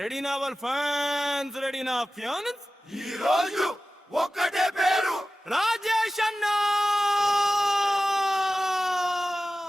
Ready నా వాళ్ళ fans, ready నా ఫ్యాన్స్. ఈ రోజు ఒక్కటే పేరు, రాజేష్ అన్న.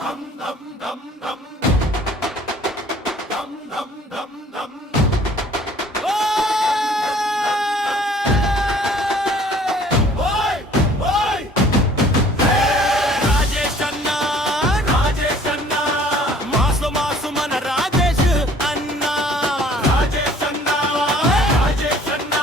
దమ్ దమ్ దమ్ దమ్ దమ్ దమ్ దమ్ దమ్. ఓయ్ ఓయ్ రాజేష్ అన్న, రాజేష్ అన్న, మాసు మాసు మన రాజేష్ అన్న. రాజేష్ అన్న, రాజేష్ అన్న,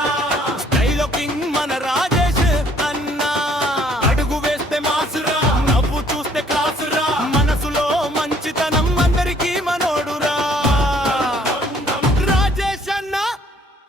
స్టైల్ కింగ్ మన రాజేష్ అన్న. అడుగు వేస్తే మాసురా, నవ్వు చూస్తే క్లాసురా, మనసులో మంచితనం అందరికీ మనోడురా. రాజేష్ అన్న,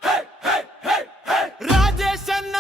హే హే హే హే, రాజేష్ అన్న,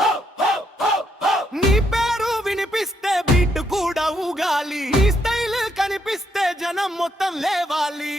హో హో హో హో. నీ పేరు వినిపిస్తే బీట్ కూడా ఊగాలి. నీ స్టైల్ కనిపిస్తే జనం మొత్తం లేవాలి.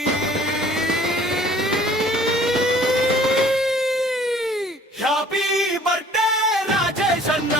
హ్యాపీ బర్త్డే రాజేష్ అన్న,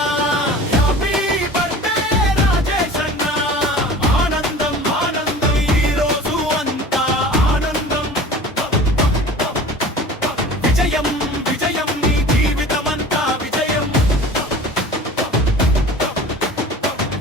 హ్యాపీ బర్త్డే రాజేష్ అన్న. ఆనందం ఆనందం ఈ రోజు అంతా ఆనందం. విజయం విజయం నీ జీవితమంతా విజయం.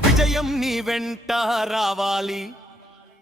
విజయం నీ వెంట రావాలి,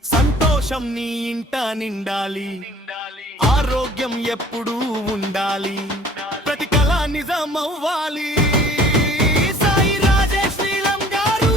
సంతోషం నీ ఇంట నిండాలి. ఆరోగ్యం ఎప్పుడూ ఉండాలి, ప్రతి కళ నిజమవ్వాలి. సాయి రాజేష్ నీలం గారు,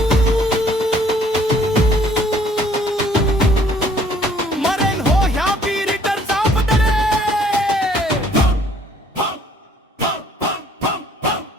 మరెన్ హో happy returns of the day.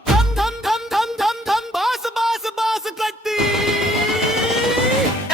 Dum dum dum dum dum dum boss boss boss కత్తి.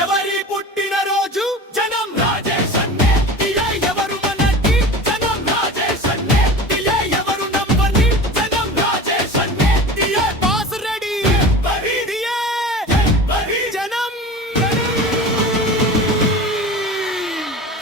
ఎవరి పుట్టిన రోజు జనం రాజేష్ అన్నే దియే, ఎవరు మనకి జనం రాజేష్ అన్నే దియే, ఎవరు నంబర్ని జనం రాజేష్ అన్నే దియే. బాస్ రెడీ బరి దియే, బరి జనం.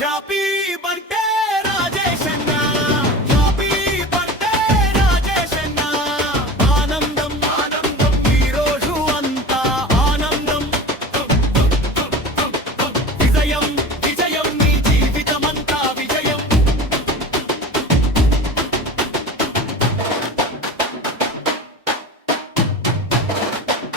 Happy birthday